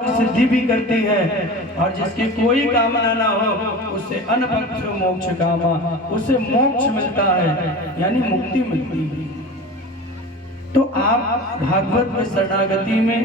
सिद्धि भी करती है और जिसकी कोई कामना ना हो उससे अनपक्ष मोक्ष कामा, उसे मोक्ष मिलता है यानी मुक्ति मिलती है। तो आप भागवत में शरणागति में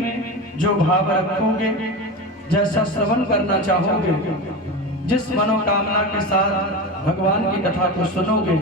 जो भाव रखोगे, जैसा श्रवण करना चाहोगे, जिस मनोकामना के साथ भगवान की कथा को सुनोगे,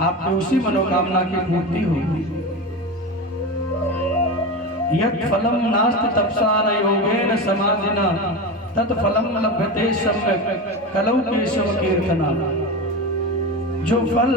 आपको उसी मनोकामना की पूर्ति होगी। यत् फलम नास्ति तपसा न योगेन समाधिना तत् फलम लभ्यते सम्यक् कलौ केशव कीर्तना। जो फल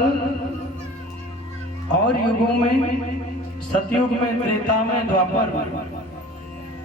और युगों में, सतयुग में, त्रेता में, द्वापर में,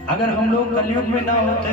अगर हम लोग कलयुग में ना होते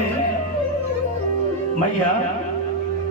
मैया,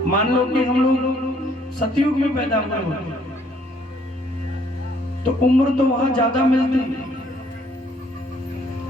मान लो कि हम लोग सतयुग में पैदा हुए होते तो उम्र तो वहां ज्यादा मिलती,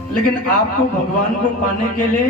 लेकिन आपको भगवान को पाने के लिए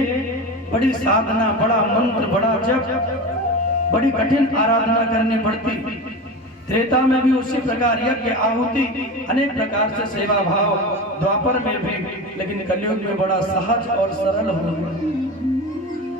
बड़ी साधना, बड़ा मंत्र, बड़ा जप, बड़ी कठिन आराधना करनी पड़ती। त्रेता में भी उसी प्रकार यज्ञ, आहुति, अनेक प्रकार से सेवा भाव, द्वापर में भी, लेकिन कलयुग में बड़ा सहज और सरल हो गया।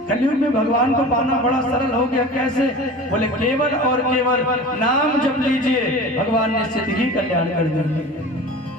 कलयुग में भगवान को पाना बड़ा सरल हो गया। कैसे? बोले केवल और केवल नाम जप लीजिए, भगवान निश्चित ही कल्याण कर देंगे।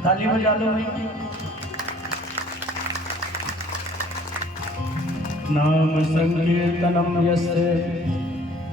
ताली बजा लो। नाम संकीर्तनम यस्य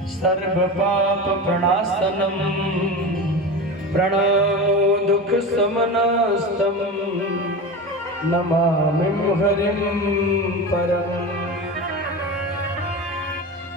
सर्व पाप प्रणाशनम प्रणमो दुख समनस्तम नमामि हरिं परम।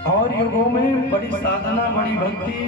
और युगों में बड़ी साधना, बड़ी भक्ति,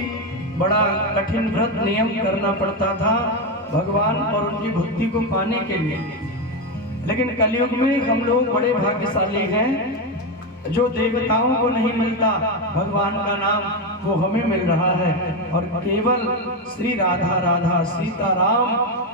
बड़ा कठिन व्रत नियम करना पड़ता था भगवान और उनकी भक्ति को पाने के लिए। लेकिन कलयुग में हम लोग बड़े भाग्यशाली हैं, जो देवताओं को नहीं मिलता भगवान का नाम, वो हमें मिल रहा है। और केवल श्री राधा राधा, सीता राम,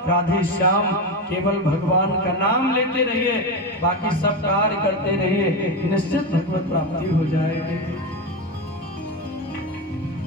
राधे श्याम, केवल भगवान का नाम लेते रहिए, बाकी सब कार्य करते रहिए, निश्चित भगवत प्राप्ति हो जाएगी।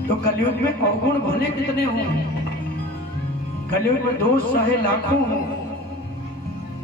तो कलयुग में अवगुण भले कितने हों, कलयुग में दोष चाहे लाखों हों,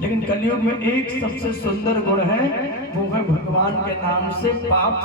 लेकिन कलयुग में एक सबसे सुंदर गुण है, वो है भगवान के नाम से पाप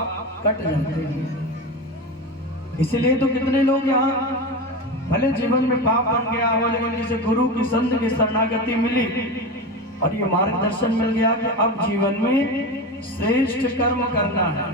कट जाते हैं। इसीलिए तो कितने लोग यहाँ भले जीवन में पाप बन गया हो, लेकिन जैसे गुरु की संत की शरणागति मिली और ये मार्गदर्शन मिल गया कि अब जीवन में श्रेष्ठ कर्म करना है।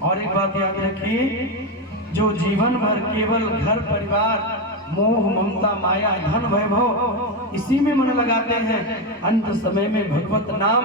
और एक बात याद रखिए, जो जीवन भर केवल घर परिवार, मोह, ममता, माया, धन, वैभव इसी में मन लगाते हैं, अंत समय में भगवत नाम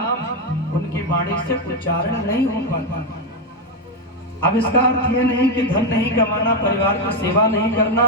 उनकी वाणी से उच्चारण नहीं हो पाता। अब इसका अर्थ ये नहीं कि धन नहीं कमाना, परिवार की सेवा नहीं करना।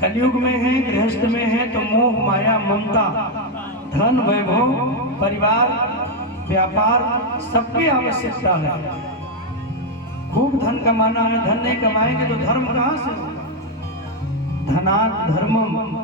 कलयुग में है, गृहस्थ में है तो मोह, माया, ममता, धन, वैभव, परिवार, व्यापार सबकी आवश्यकता है। खूब धन कमाना है, धन नहीं कमाएंगे तो धर्म कहाँ से होगा? धनात् धर्मम।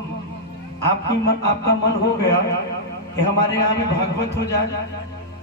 आपका मन हो गया कि हमारे यहाँ में भागवत हो जाए,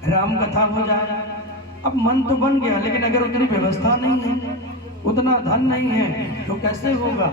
राम कथा हो जाए। अब मन तो बन गया, लेकिन अगर उतनी व्यवस्था नहीं है, उतना धन नहीं है, तो कैसे होगा?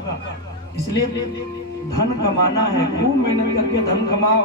इसलिए धन कमाना है, खूब मेहनत करके धन कमाओ,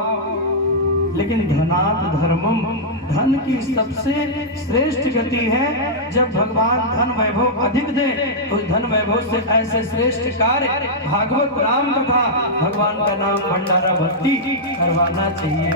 लेकिन धनात् धर्मम, धन की सबसे श्रेष्ठ गति है जब भगवान धन वैभव अधिक दे, तो धन वैभव से ऐसे श्रेष्ठ कार्य भागवत, राम कथा, भगवान का नाम, भंडारा, भक्ति करवाना चाहिए।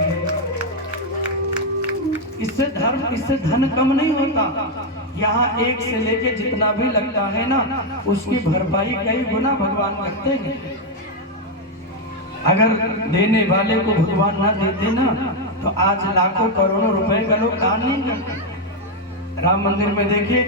इससे धन कम नहीं होता। यहाँ एक से लेके जितना भी लगता है ना, उसकी भरपाई कई गुना भगवान करते हैं। अगर देने वाले को भगवान ना देते ना, तो आज लाखों करोड़ों रुपए का लोग दान नहीं करते। राम मंदिर में देखिए,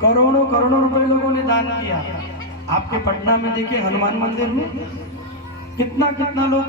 करोड़ों करोड़ों रुपए लोगों ने दान किया। आपके पटना में देखिए, हनुमान मंदिर में कितना कितना लोग,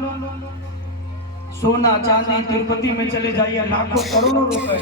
सोना चांदी, तिरुपति में चले जाइए, लाखों करोड़ों रुपए।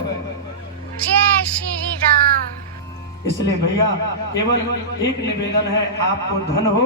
जय श्री राम। इसलिए भैया केवल एक निवेदन है, आपको धन हो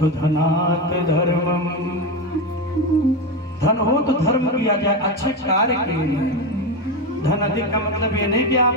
तो धनात् धर्मम, धन हो तो धर्म किया जाए, अच्छे कार्य किए जाए। धन अधिक का मतलब ये नहीं कि आप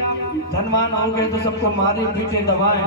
धनवान हो गए तो सबको मारे पीटे दबाएं।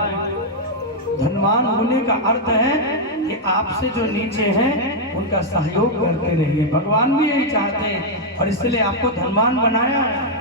धनवान होने का अर्थ है कि आपसे जो नीचे हैं उनका सहयोग करते रहिए। भगवान भी यही चाहते हैं और इसलिए आपको धनवान बनाया है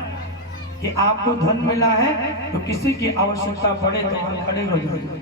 कि आपको धन मिला है तो किसी की आवश्यकता पड़े तो हम खड़े हो जाए।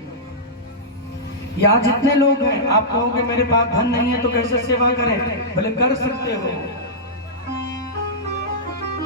यहाँ जितने लोग हैं, आप कहोगे मेरे पास धन नहीं है तो कैसे सेवा करें, बोले कर सकते हो।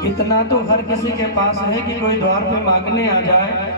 इतना तो हर किसी के पास है कि कोई द्वार पे मांगने आ जाए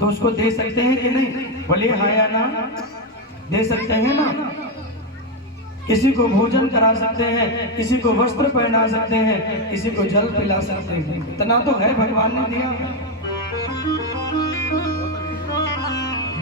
तो उसको दे सकते हैं कि नहीं, बोले हाँ या ना, दे सकते हैं ना। किसी को भोजन करा सकते हैं, किसी को वस्त्र पहना सकते हैं, किसी को जल पिला सकते हैं, इतना तो है भगवान ने दिया।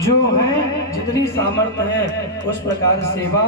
जो है जितनी सामर्थ्य है उस प्रकार सेवा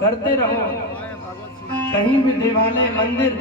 करते रहो। कहीं भी देवालय मंदिर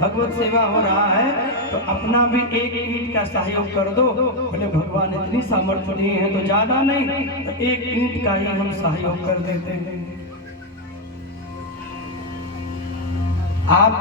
भगवत सेवा हो रहा है तो अपना भी एक ईंट का सहयोग कर दो। बोले भगवान इतनी सामर्थ्य दिए हैं तो ज्यादा नहीं, तो एक ईंट का ही हम सहयोग कर देते हैं। आप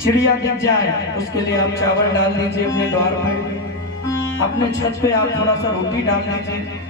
चिड़िया दिख जाए उसके लिए आप चावल डाल दीजिए अपने द्वार पे, अपने छत पे आप थोड़ा सा रोटी डाल दीजिए।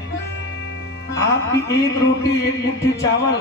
आपकी एक रोटी एक मुट्ठी चावल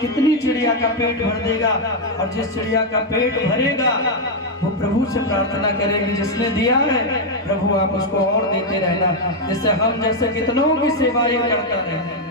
कितनी चिड़िया का पेट भर देगा। और जिस चिड़िया का पेट भरेगा वो प्रभु से प्रार्थना करेगी, जिसने दिया है प्रभु आप उसको और देते रहना, जिससे हम जैसे कितनों की सेवाएं करता रहे।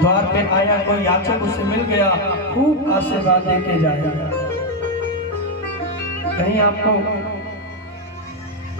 द्वार पे आया कोई याचक, उसे मिल गया, खूब आशीर्वाद देके जाएगा। कहीं आपको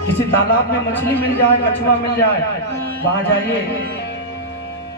किसी तालाब में मछली मिल जाए, कछुआ मिल जाए, वहां जाइए,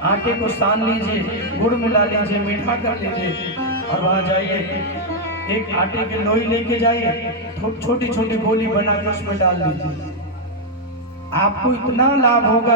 आटे को सान लीजिए, गुड़ मिला लीजिए, मीठा कर लीजिए और वहां जाइए, एक आटे की लोई लेके जाइए, छोटी छोटी गोली बना के उसमें डाल दीजिए। आपको इतना लाभ होगा।